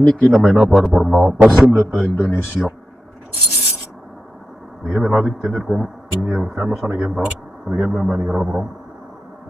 இன்னைக்கு நம்ம என்ன பார்க்க போறோம்னா பஸ் சிமுலேட்டர் இந்தோனேசியா. கேம் எல்லாத்துக்கும் தெரிஞ்சிருக்கும். இங்கே ஒரு ஃபேமஸான கேம் தான். அந்த கேம் நம்ம நீங்கள் விளாட போகிறோம்.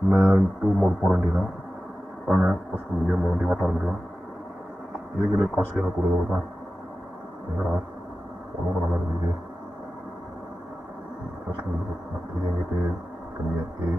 இன்னும் 2 மோட் போட வேண்டியதான். வாங்க ஃபஸ்ட் கேம் வண்டி வாட்ட ஆரம்பிக்கலாம். இதுக்குள்ளே காஸ்ட்லியாக கொடுக்குறது தான். எங்கடா ஒன்றும் நல்லா இருக்குது. ஃபஸ்ட்டு இது எங்கிட்டு கம்மியாக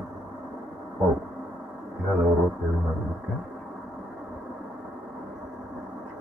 ஓ இல்லாத ஓரளவுக்கு எதுவும் இருக்கு.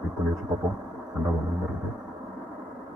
ஸ்பீட் பண்ணி வச்சு பார்ப்போம். 2ஆம் நம்பர் இருக்குது.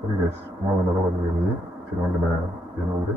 ஓகே கைஸ், 3ஆவது நம்பர் வந்து எழுதி சரி வந்து நான் என்ன ஊர்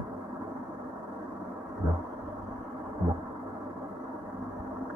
ஆமாம்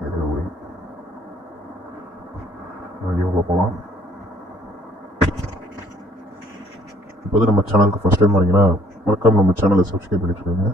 எது ஊர் கேமுக்குள்ள போகலாம். இப்போ நம்ம சேனலுக்கு ஃபஸ்ட் டைம் வரீங்கன்னா மறக்காம நம்ம சேனலை சப்ஸ்கிரைப் பண்ணி வச்சுக்கோங்க.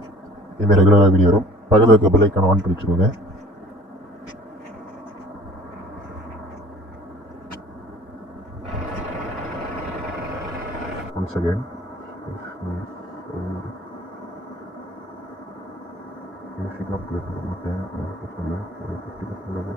இதுமாதிரி ரெகுலராக வீடியோ வரும். பக்கத்தில் இருக்க பெல் ஐக்கானை ஆன் பண்ணி வச்சுக்கோங்க. Once again, music up play करते हैं और पसंद है और 50% लगे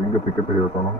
इनका पिकअप पे होता ना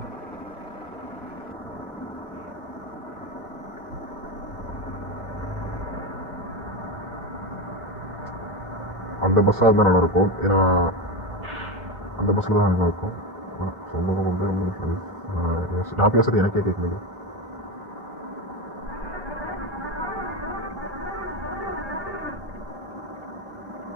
அந்த பஸ்ஸாக இருந்தால் நல்லாயிருக்கும். ஏன்னா அந்த பஸ்ஸில் தான் நல்லா இருக்கும். சொந்தம் வந்து நான் பேசுகிறது எனக்கே கேட்குறீங்க.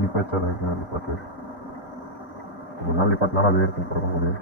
ini pacar lagi lipat ya kebetulan lipat nara biar tempat kamu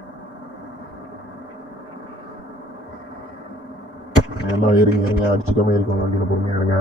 எல்லாம் ஏறிங்க அடிச்சுக்காம இருக்கும். வண்டியில் பொறுமையாக இருங்க.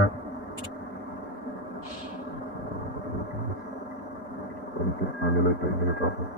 அதில் டிராஃபிக்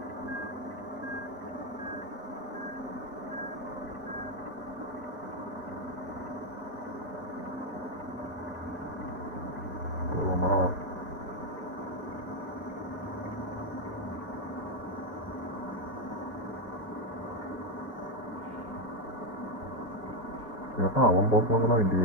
அவன் போக்குவரத்துலாம் இது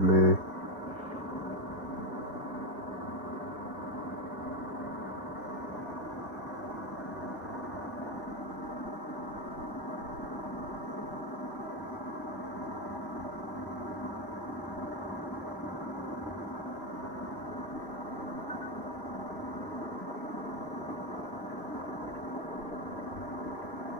இல்லை.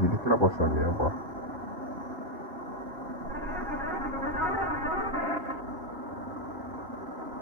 Jadi kenapa saja apa?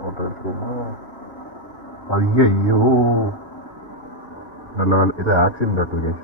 Oh dari rumah. Ayyo. Kalau itu accident tuh guys.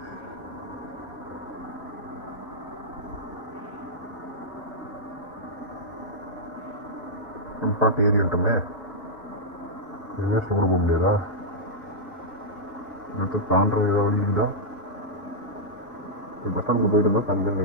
Tempat ini untungnya. Ini semua mobil lah. Itu tanpa itu indah. பசங்க போயிட்டு இருந்தால் தந்துங்க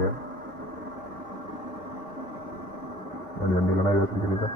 அது வண்டியிலலாம் யோசிக்கிறீங்க.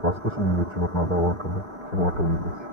ஃபஸ்ட் கொஸ்டின் வச்சு மட்டும் தான் ஓட்ட முடிஞ்சிச்சு.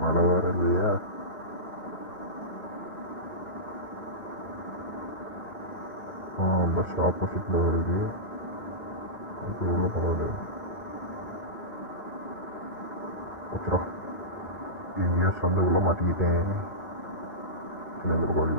மழை வேறு இல்லையா? பஸ் ஆப்போசிட்டில் வருது. அது உள்ள பரவாயில்ல. ஓகேடா, எங்கேயோ சொந்த உள்ள மாட்டிக்கிட்டேன். சின்ன கோழி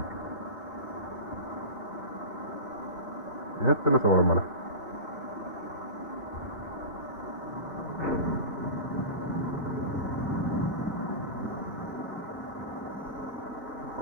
எத்தனை சோழ மேலே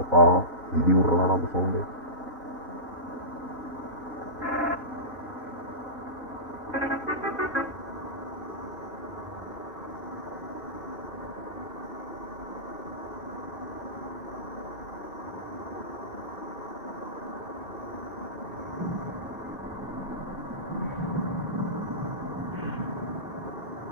அப்பா இடி விட்றதா நம்ம சவுண்டு.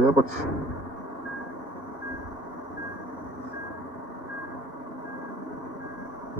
Ya போச்சு.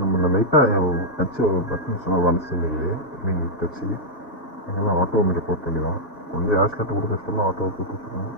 நம்ம லைட்டாக டச்சு பட்டன்ஸ்லாம் வலிச்சுருந்தது. மீன் டச்சு அங்கெல்லாம் ஆட்டோ மாரி போட்டு வேண்டியதான். கொஞ்சம் ஆக்சிடென்ட் கொடுக்க கஷ்டம்லாம் ஆட்டோவை போட்டு வச்சுருக்கோம்.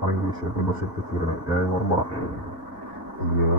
அவங்க விஷயத்தில் பஸ் எடுத்து வச்சுக்கிறேன். வரும்பா ஐயோ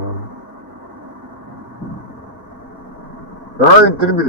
திரும்பி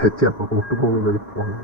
சரி அப்போ விட்டு போகுது. போங்க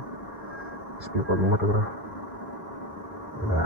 ஸ்பீட் பார்க்க மாட்டேங்கிறேன்.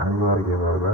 ஹேங்காக இருக்கேன் வருதா.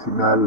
Signal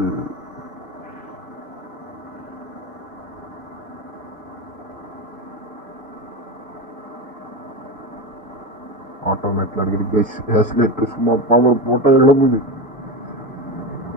ஆட்டோமேட்டில் அடிக்கடி ஆக்சிலேட்டர் சும்மா பவர் போட்டால் எழும்புது.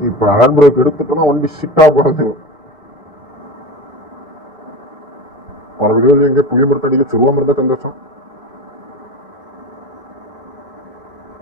இப்போ ஹேண்ட் பிரேக் எடுத்துட்டோம்னா வண்டி சிட்டாக போகிறது. பல வீடுகள் எங்கே புளிய மரத்த அடியில் சுருவா இருந்தால் சந்தோஷம்.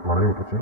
மழை விட்டுச்சு.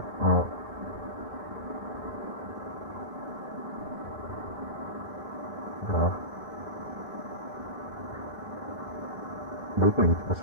பல்ப் பஸ்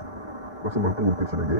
பஸ் பல்ப் கொடுத்துச்சு எனக்கு.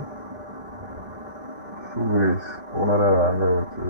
ஷூவேஸ் ஓனராக வாங்க வச்சு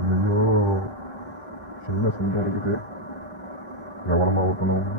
ஐயோ சின்ன சின்ன இருக்குது. கவனமாக ஓட்டணும்.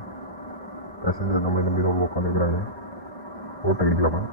பேசஞ்சர் நம்மளை நம்பி தான் உட்காந்துருக்குறாங்க. ஓட்ட கிடைக்கலாமா?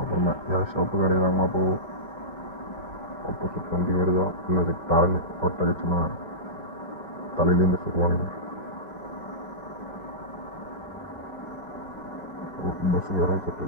அப்புறமா யாரும் ஷாப்பு கடையிலாமா? போகும் ஆப்போசிட் வண்டி வருதா இல்லை தாலி ஓட்ட ஆயிடுச்சுன்னா தலையிலேருந்து சொல்லுவானுங்க. பஸ் வேற கட்டு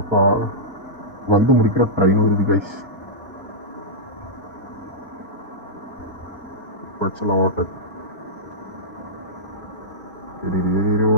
எப்பா வந்து முடிக்கிற ட்ரெயின் வருது கைஸ். பச்சலாம் ஓட்ட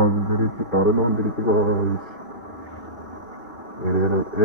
வந்துருச்சு. டரல் வந்துருச்சு கைஸ்.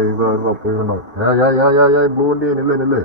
இதாக போயிடணும். ப்ளூ வண்டியே நில்லு.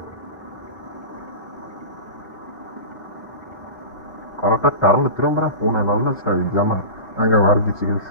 கரெக்டாக டரல் திரும்புகிறேன். பூனை நல்ல ஸ்டார்ட் எக்ஸாம் அங்கே வார்க்கிச்சு கைஸ்.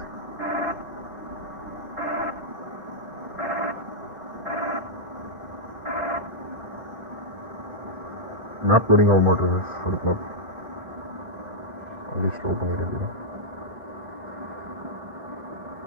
மேப் லோடிங் ஆக மாட்டேங்குது. அடுத்த மேப் அப்படியே ஸ்லோ பண்ணிடுறேன்.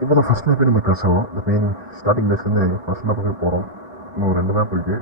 இப்போ தான் ஃபஸ்ட் மேப்பே நம்ம கிராஸ் ஆகும். இந்த மெயின் ஸ்டார்டிங் பிளேஸ்லேருந்து ஃபஸ்ட் மேப்புக்கு போகிறோம். இன்னும் 2 மேப் இருக்குது.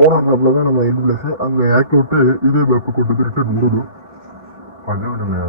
ஓனர் மேப்பில் தான் நம்ம எண்டு பிளேஸு. அங்கே இறக்கி விட்டு இதே மேப்பு கொண்டு வந்து ரிட்டர்ன் விடணும். அதுவும் நம்ம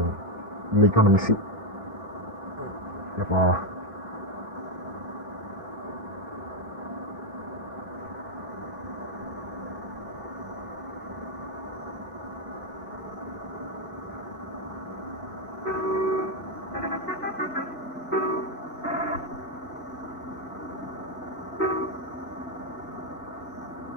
இன்னைக்கான மிஷின். எப்பா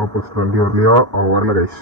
ஆப்போசிட் வண்டி வரலையா? அவன் வரல கைஸ்.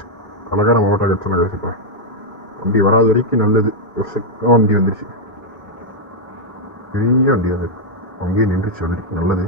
அழகாக நம்ம ஓட்ட கிடச்சோம் கைஸ். இப்போ வண்டி வராத வரைக்கும் நல்லது. ஒரு செகண்ட் வண்டி வந்துருச்சு, பெரிய வண்டி அது அங்கேயே நின்றுச்சு. அது வரைக்கும் நல்லது.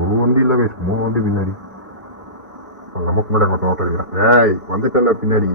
ஒரு வண்டி இல்லை கைஸ், 3 வண்டி பின்னாடி. நமக்கு முன்னாடி மொத்தம் ஓட்ட கிடைக்கிறேன். ஏய் வந்துட்டல பின்னாடி.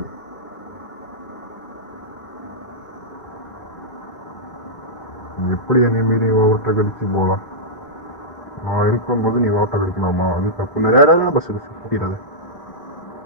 எப்படி என்னை மீறி ஓட்ட கடிச்சு போகலாம்? நான் இருக்கும்போது நீ ஓட்ட கடிக்கலாமா? அது தப்பு. நிறைய பஸ் இருக்கு, கூட்டிடாது.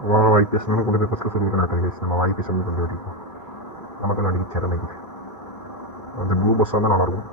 வாய் பேசினாலும் கொண்டு போய் பஸ்ஸில் சொல்லிக்க நாட்டம் கேஸ். நம்ம வாய் பேசணும் கொண்டு வரைக்கும் நமக்கு அடிக்க சேரமைக்கு அந்த ப்ளூ பஸ்ஸாக தான் நல்லாயிருக்கும்.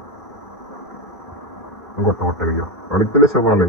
உங்கள்கிட்ட ஓட்ட வைக்கிறோம் அடுத்ததே செவ்வாழை.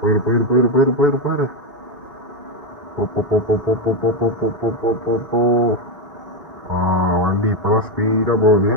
போயிரு போயிரு போயிரு போயிரு போயிரு போயிரு போ போ போ போ போ போ போ போ போ போ போ போ. வண்டி இப்போதான் ஸ்பீடாக போகுது.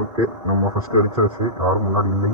ஓகே, நம்ம ஃபஸ்ட்டு அடிச்சாச்சு, யாரும் முன்னாடி இல்லை.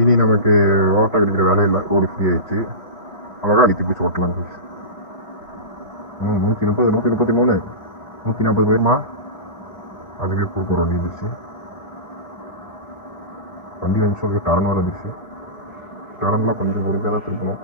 இனி நமக்கு ஓட்ட அடிக்கிற வேலை இல்லை, ரோடு ஃப்ரீ ஆயிடுச்சு. அழகாக அடித்து போச்சு ஓட்டலாம். 130, 133, 140 போயிருமா? அதுவே போக்குவரத்து வண்டி இருந்துச்சு. வண்டி வந்து சொல்லி டரன் வர இருந்துச்சு. டரன்லாம் கொஞ்சம் பொறுமையாக தான் திருப்பணும்,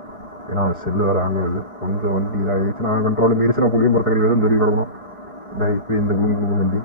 ஏன்னா செல்லு வேறு ஆங்குது. கொஞ்சம் வண்டி இதாகிடுச்சு. நான் கண்ட்ரோல் மீறிச்சு. நான் புள்ளியும் பொறுத்த கிடையாது, சொல்லி கிடக்கணும். இப்போ இந்த குழு வண்டி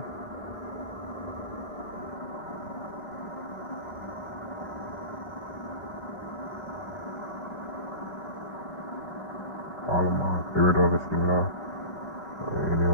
ஆளுமா டிவைடர் வச்சுங்களா?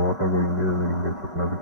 ஓட்ட இங்கே சுட்டினது.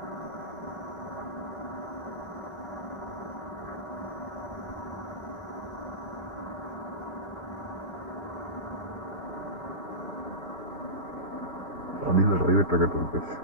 அடியில் டிரைவர் டக்கெட் இருக்கு.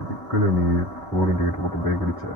இதுக்குள்ள நீ 4 இண்டிகேட்டர் போட்டு பிரேக் அடிச்ச.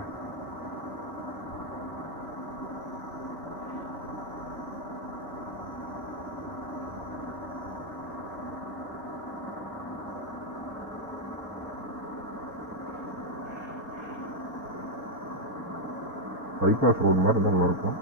பைபாஸ் ரோடு மாதிரி தான் நல்லாயிருக்கும்.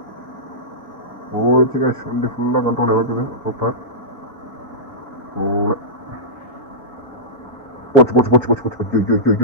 போச்சு கேஷ். வண்டி ஃபுல்லாக கண்ட்ரோல் இழக்குது. சூப்பர். போச்சு போச்சு போச்சு போச்சு போச்சு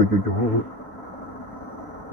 போச்சு.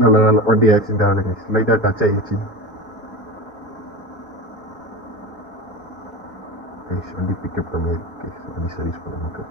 நல்ல நல்ல வண்டி ஆக்சிடென்ட் ஆகலை கேஷ், லைட்டாக டச் ஆகிடுச்சு. கேஷ் வண்டி பிக்கப் கம்மியாக கேஷ். வண்டி சர்வீஸ் பண்ண நமக்கு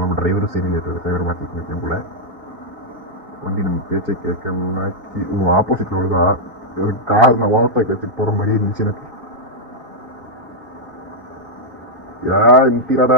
நம்ம டிரைவரும் சரி லேட்டர் டிரைவர் மாற்றிக்கணும் போல. வண்டி நம்ம பேச்சை கேட்கமாக்கி ஆப்போசிட்டில் வருதா? கார் நான் வாட்டை கற்றுட்டு போகிற மாதிரி இருந்துச்சு எனக்கு. நிறுத்திடாத.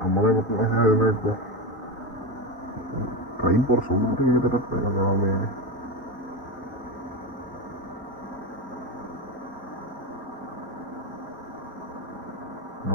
நம்ம தான் இருக்கும் ட்ரெயின் போகிற சொல்லு மட்டும் எழுதுறாமே.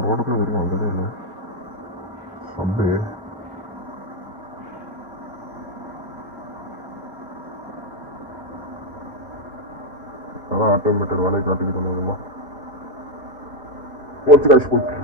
ரோடுக்குள்ள வரும் வந்ததே இல்லை. சப்பு அதான் ஆட்டோமேட்டட் வேலையை காட்டிக்கிட்டு வந்ததுமா. போச்சு காய்ச்சி போச்சு.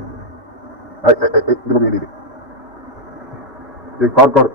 கார்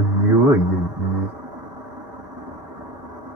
ஐயோ ஐயோ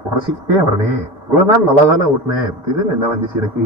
குறைச்சிக்கிட்டே வரனே. இவ்வளோ நாள் நல்லா தானே ஓட்டினேன். திடீர்னு என்ன வந்துச்சு எனக்கு?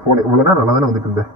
ஃபோன் இவ்வளோ நாள் நல்லா தானே வந்துட்டு இருந்தேன்.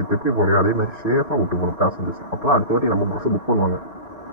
இப்போ எப்படி போகிறேன்? அதே மாதிரி சேஃபாக விட்டு போகணும் பேசஞ்சர்ஸ். அப்போ தான் அடுத்த வாட்டி நம்ம பஸ்ஸை புக் பண்ணுவாங்க.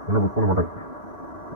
என்ன புக் பண்ண மாட்டாங்க.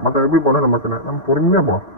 மற்ற எப்படி போனால் நமக்கு நம்ம பொறுமையாக போகலாம்.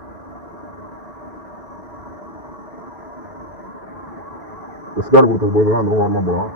எஸ்கார்டு கொடுத்தது போது தான் அந்த ஓரமாக போகலாம்.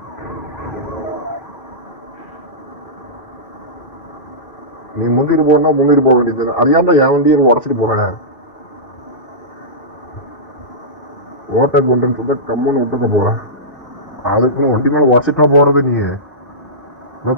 நீ முந்திட்டு போனா முந்திட்டு போக வேண்டியது. அறியாம என் வண்டியை உடச்சிட்டு போறேன். ஓட்டை கொண்டுன்னு சொல்லிட்டு கம்முன்னு விட்டுக்க போறேன். அதுக்குன்னு வண்டி மேலே உடச்சிட்டா போறது நீ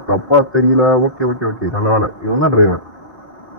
தப்பா தெரியல. ஓகே ஓகே ஓகே நல்ல வேலை. இவன் தான் டிரைவர்.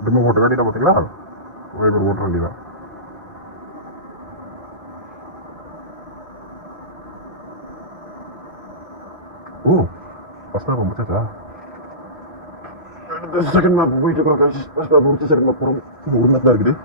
டிம்ம ஓட்ட வேண்டியதான் பார்த்தீங்களா? டிரைவர் ஓட்ட வேண்டியதான். ஓ ஃபர்ஸ்ட் மேப் முடிச்சாச்சா? செகண்ட் மேப் போயிட்டு இருக்கிறோம் காசு. ஃபர்ஸ்ட் மேப் முடிச்சு செகண்ட் மேப் போகிறோம். ஒரு மேப் தான் இருக்குது.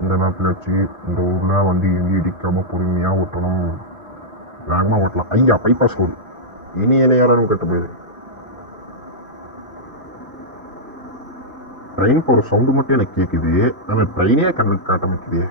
இந்த மேப்பில் வச்சு இந்த ஊரில் வண்டி எங்கேயும் இடிக்காமல் பொறுமையாக ஓட்டணும். வேகமாக ஓட்டலாம். ஐயா பைபாஸ் ரோடு இனி என்ன யாரும் கட்ட போயிடுது. ட்ரெயின் போகிற சவுண்டு மட்டும் எனக்கு கேட்குது, ஆனால் ட்ரெயினே கண்ணுக்கு காட்ட வைக்குது.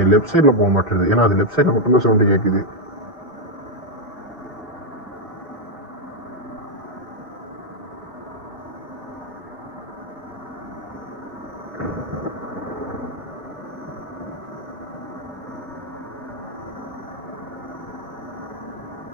என் லெஃப்ட் சைடில் போக மாட்டேங்குது, ஏன்னா அது லெஃப்ட் சைடில் மட்டும்தான் சவுண்டு கேட்குது.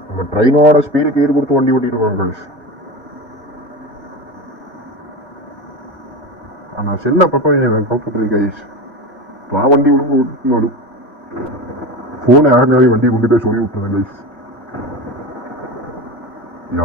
நம்ம ட்ரெயினோட ஸ்பீடுக்கு ஈடு கொடுத்து வண்டி ஓட்டிட்டு இருக்காங்க. ஆனால் செல்ல பக்கம் எனக்கு கவுத்துட்டு கைஸ். நான் வண்டி விழுந்து ஓட்டினாலும் ஃபோனை யாருனாலே வண்டி கொண்டு போய் சொல்லி விட்டுருந்தேன் கைஸ்.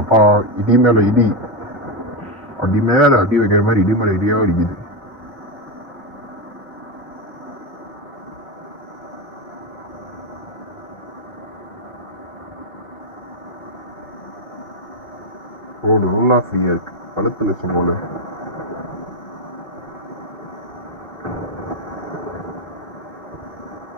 அப்பா இடி மேலே இடி, அடி மேலே அடி வைக்கிற மாதிரி இடி மேலே இடியாக அடிக்குது. ரோடு நல்லா ஃப்ரீயாக இருக்கு, கழுத்து லட்சம் போல.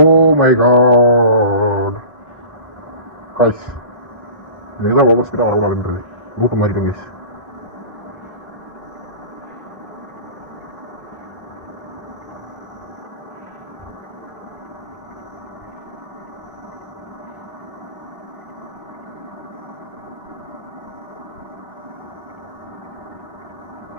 Oh my god. Guys, இதுக்கு தான் ஓவர் ஸ்பீடாக வரக்கூடாதுன்றது ரூட்டு மாறிட்டோம் கைஸ்.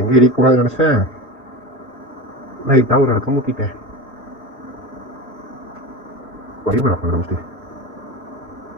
எங்கே இடிக்கூடாதுன்னு நினச்சேன், லைட்டாக ஒரு இடத்துல முட்டிட்டேன். வழிபடா ஃபஸ்ட்டு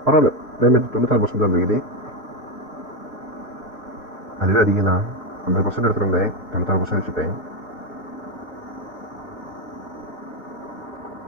பரவாயில்ல, டேமேஜ் 96% தான் இருக்குது. அதுவே அதிகம் தான். 50% எடுத்துருந்தேன், 96% வச்சுட்டேன்.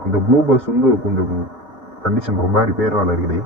அந்த ப்ளூ பஸ் வந்து கொஞ்சம் கண்டிஷன் ரொம்ப ரிப்பேரால் இருக்குது,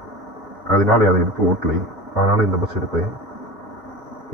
அதனால அதை எடுத்து ஓட்டலை. அதனால் இந்த பஸ் எடுத்தேன்.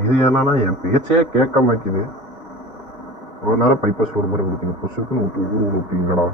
இது என்னன்னா என் பேச்சே கேட்க மாட்டேங்குது. ஒரு நேரம் பைபாஸ் ரோடு மாதிரி கொடுக்கணும், புஷுக்குன்னு விட்டு ஊர் விட்டீங்களா.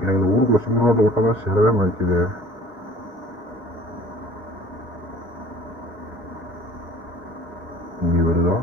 எனக்கு இந்த ஊருக்குள்ள சிங்கிள் ரோட்டை ஓட்டதான் சேரவே மாட்டேங்குது. இங்கே வருதா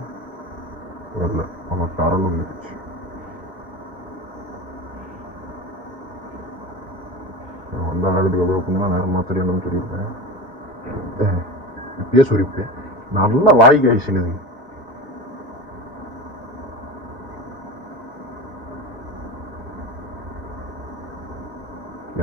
வரல, ஆனால் தரலும் வந்துருச்சு. வந்த ஆகத்துக்கு அப்புறம் அப்படின்னா நேரம் மாத்திரையானு சொல்லியிருப்பேன். இப்பயே சொல்லியிருப்பேன். நல்லா வாய் காய்ச்சினுது.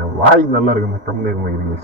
என் வாய் நல்லா இருக்குங்க, கம்மியாக இருக்குமா இருங்க.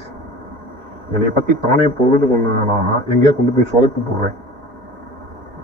என்னை பற்றி தானே பொழுது கொண்டா எங்கேயா கொண்டு போய் சொலைப்பு போடுறேன்.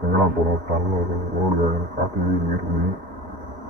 எங்கெல்லாம் போகிறோம், தரணும் ரோடு காட்டு இங்கே இருக்குது.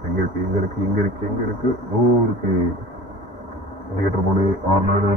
எங்கே இருக்குது எங்கே இருக்குது எங்கே இருக்குது எங்கே இருக்குது ஊருக்கு இண்டிகேட்டர் போடு. 6 நாள்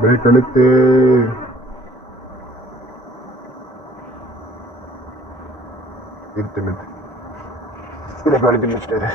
பிரேக் அழுத்து. இருத்து பிரேக் அழுத்தி வச்சுட்டாரு.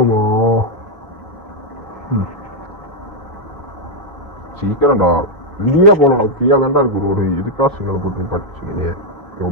ஆமா சீக்கிரம்டா இங்கேயே போகலாம். ஃப்ரீயாக தான்டா இருக்கு ரோடு. எதுக்காக சிக்னல் போட்டு பார்த்துச்சுங்க.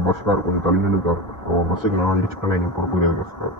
பஸ்ஸுக்காக இருக்கும், கொஞ்சம் தள்ளி நின்றுக்கா இருக்கும். பஸ்ஸுக்கு நான் இடிச்சுக்கலாம், எனக்கு போட முடியாது பஸ்ஸுக்காக.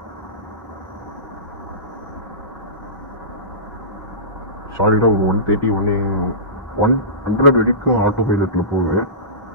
சாலிடாக ஒரு 130 100 வரைக்கும் ஆட்டோ பைலட்டில் போகுது.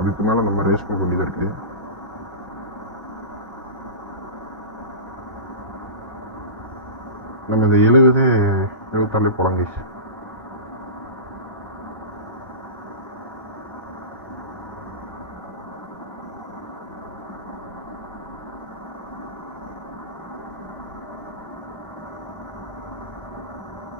அதுக்கு மேலே நம்ம ரேஸ் பண்ண வேண்டியதாக இருக்குது. நம்ம இந்த 76 போலாங்க.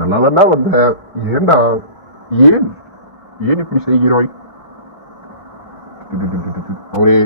நல்லா தான்டா வந்த. ஏன்டா ஏன் ஏன் இப்படி செய்கிறாய்? அவரே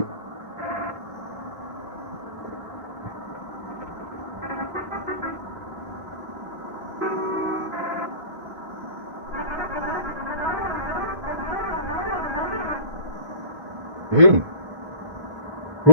ஏய்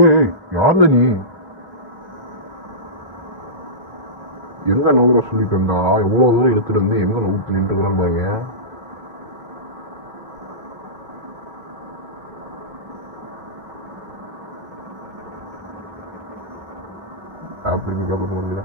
ஏய் யாருல நீ? எங்க நோக்கிற சொல்லிட்டு இருந்தா எவ்வளவு தூரம் எடுத்துட்டு வந்து எங்க நோக்கி நின்றுக்கிறான்னு பாருங்க. முடியல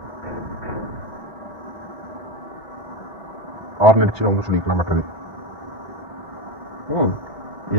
ஆர்னடிச்சு அவங்க சொல்லிக்கலாம் மற்றது.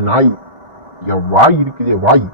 நாய் என் வாய் இருக்குது, என் வாய்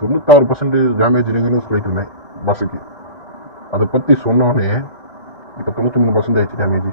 96% டேமேஜ் இருக்குன்னு சொல்லிட்டு இருந்தேன் பஸ்ஸுக்கு. அதை பற்றி சொன்னோன்னே இப்போ 93% ஆயிடுச்சு டேமேஜ்.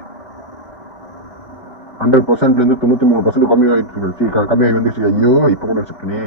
100%லேருந்து 93% கம்மியாகி வந்துச்சு. ஐயோ இப்போ கூட வச்சுக்கிட்டே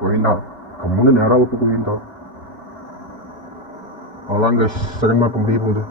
கோவிந்தா கம்முன்னு நேராக விட்டு கோவிந்தா. அதாங்க செகண்ட் மேப் முடிய போகுது.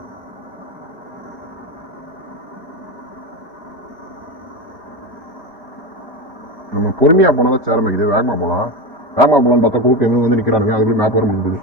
நம்ம பொறுமையாக போனால் தான் சேர வைக்குது. வேகமாக போகலான்னு பார்த்தா கூட்டு எங்கே வந்து நிற்கிறானுங்க. அதுக்குள்ளே மேப் வர முடியுது.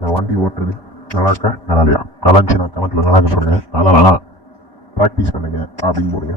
நான் வண்டி ஓட்டுறது நல்லா இருக்கா நல்லா இல்லையா? நல்லா இருந்துச்சு. நான் கணக்கில் நல்லா சொல்கிறேன். நல்லா ப்ராக்டிஸ் பண்ணுங்க அப்படின்னு போடுங்க.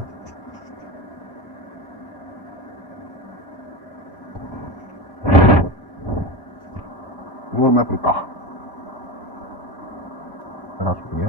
இன்னொரு மேப் இருக்கா என்ன சொல்றீங்க?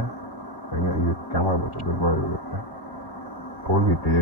கேமரா போயிட்டு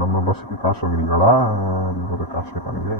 நம்ம பஸ்ஸுக்கு காசு வாங்குறீங்களா? காசு கேட்பானுங்க.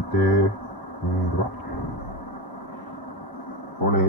இது போலே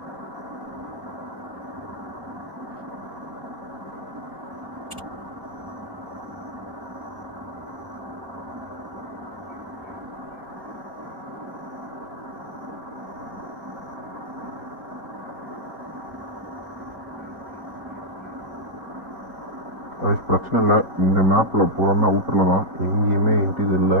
பிரச்சனை இல்லை. இந்த மேப்பில் போகிறோம்னா அவுட்டரில் தான், எங்கேயுமே இன்டீரியர் இல்லை.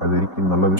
அது வரைக்கும் நல்லது.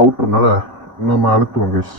அவுட்டர்னால நம்ம அழுத்துவோம் கைஸ்.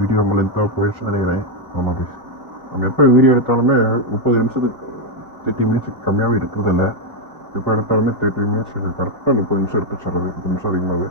வீடியோ நம்ம லென்த்தாக போயிடுச்சுன்னு நினைக்கிறேன். ஆமாம் கைஸ், நம்ம எப்போ வீடியோ எடுத்தாலுமே 30 நிமிஷத்துக்கு 30 மினிட்ஸுக்கு கம்மியாகவே இருக்கிறது இல்லை. எப்போ எடுத்தாலுமே 30 மினிட்ஸ் கரெக்டாக 30 நிமிஷம் எடுத்து வச்சுறது. 10 நிமிஷம் அதிகமாகவே.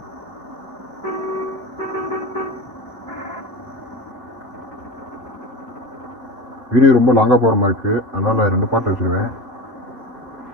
வீடியோ ரொம்ப லாங்காக போகிற மாதிரி இருக்குது. அதனால் 2 பார்ட் வச்சுருவேன்.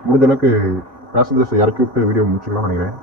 முடிஞ்ச அளவுக்கு பேசஞ்சர்ஸை இறக்கி விட்டு வீடியோ முடிச்சுக்கலாம்னு நினைக்கிறேன்.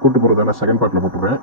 கூட்டு போகிறதால செகண்ட் பார்ட்டில் போட்டுருவேன்.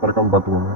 மறக்காமல் பார்த்துக்கோங்க.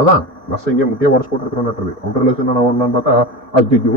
அதான் பஸ் எங்கேயும் முக்கிய உடச்சு போட்டுருக்கிறோன்றது. அவுட்டரில் நான் ஒன்றான்னு பார்த்தா ஐயோ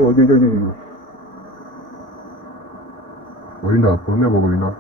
கோவிந்தா பொறுமையாக போ கோவிந்தா.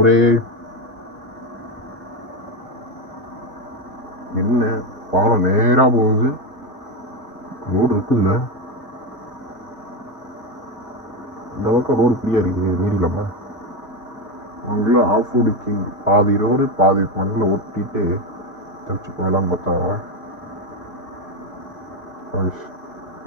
ஒரே என்ன பாலம் நேராக போகுது. ரோடு இருக்குதுல்ல, இந்த பக்கம் ரோடு ஃப்ரீயாக இருக்குது. நீர் இல்லாமல் அங்கே ஆஃப் ரோடு கிங் பாதி ரோடு பாதி மண்ணில் ஒட்டிட்டு தப்பிச்சு போயலான்னு பார்த்தா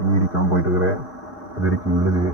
எங்கிரிக்காமல் போயிட்டு இருக்கிறேன். அது வரைக்கும் நல்லது.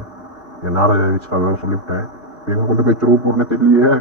என்னால் வச்சுட்டாங்க சொல்லிவிட்டேன். எங்கே கொண்டு போய் ரோடு போடனே தெரியலையே.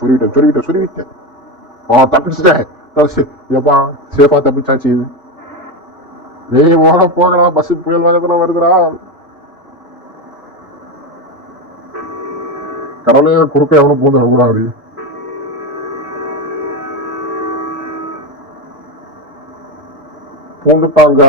சொல்லிவிட்டேன். தப்பிச்சுட்டேன். எப்பா சேஃபா தப்பிச்சாச்சு. வேகமாக போகலாம். பஸ் புயல் வேகத்துல வருதுடா. கடவுளே குறுக்க எவனும் பூந்து கூடாது. பூந்துட்டாங்க.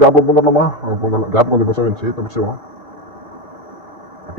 கேப் பூந்துடலாமா? பூந்தலாம். கேப் கொஞ்சம் பெருசாக இருந்துச்சு, தப்பிச்சுவோம்.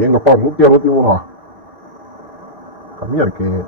எங்கப்பா 163 கம்மியாக இருக்கேன்.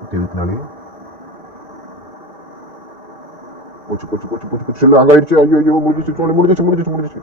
124 போச்சு சொல்லு. அங்கே ஆயிடுச்சு. ஐயோ முடிஞ்சிச்சு.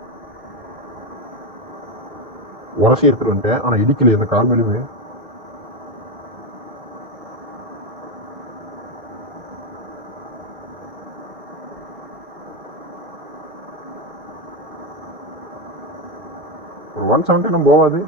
உரசி எடுத்துட்டு வந்துட்டேன். ஆனால் இடிக்கல இந்த கால் மேலுமே. ஒரு 170 நம்ம போகாது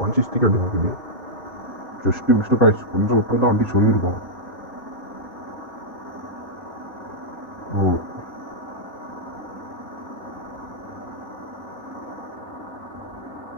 160 அப்படி இருக்குது. ஜஸ்ட் மிஸ்டேக் ஆயிடுச்சு, கொஞ்சம் விட்டு தான் வண்டி சொல்லியிருக்கோம். ஓ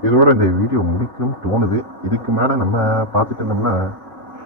இதோட இந்த வீடியோ முடிக்கணும்னு தோணுது. இதுக்கு மேலே நம்ம பார்த்துட்டு இருந்தோம்னா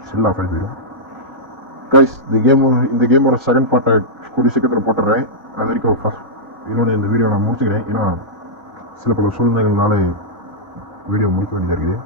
ஸ்டில் ஆஃப் ஆகிடும். கைஸ் இந்த கேமோட செகண்ட் பார்ட்டை கூடிய சீக்கிரத்தில் போட்டுடுறேன். அது வரைக்கும் இதோட இந்த வீடியோ நான் முடிச்சுக்கிறேன். ஏன்னா சில பல சூழ்நிலைகள்னால வீடியோ முடிக்க வேண்டியதாக இருக்குது.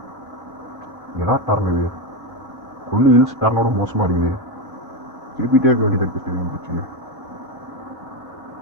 ஏன்னா டர்ன் இது கொல்லி ஹில்ஸ் டர்னோட மோசமாக இருக்குது. திருப்பிட்டே இருக்க வேண்டியதாக இருக்குது. வந்துச்சு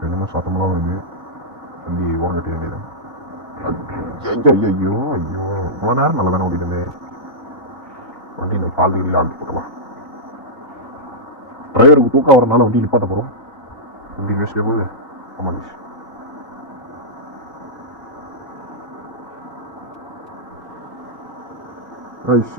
என்னமோ சத்தமெல்லாம் வருது. வண்டி ஓரம் கட்ட வேண்டியது. ஐயோ இவ்வளோ நேரம் நல்லா தானே ஓடிட்டு வண்டி இந்த பால் ஆட்டு போட்டலாம். டிரைவருக்கு தூக்கம் வரனால வண்டி நிப்பாட்ட போகிறோம். வண்டி வேஸ்ட் போகுது. ஆமாம்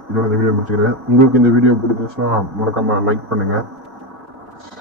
இதோட இந்த வீடியோ முடிச்சுக்கிறேன். உங்களுக்கு இந்த வீடியோ பிடிச்சிருந்துச்சுன்னா மறக்காமல் லைக் பண்ணுங்கள்,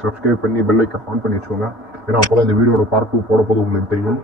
சப்ஸ்கிரைப் பண்ணி பெல் ஐக்கான் ஆன் பண்ணி வச்சுக்கோங்க. ஏன்னா அப்போ தான் இந்த வீடியோட பார்ட் 2 போட போது உங்களுக்கு தெரியும்.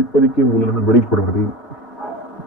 இப்போதைக்கு உங்களுக்கு வெளிப்படுகிறது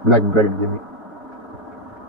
Black Dragon Gaming.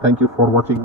Thank you for watching.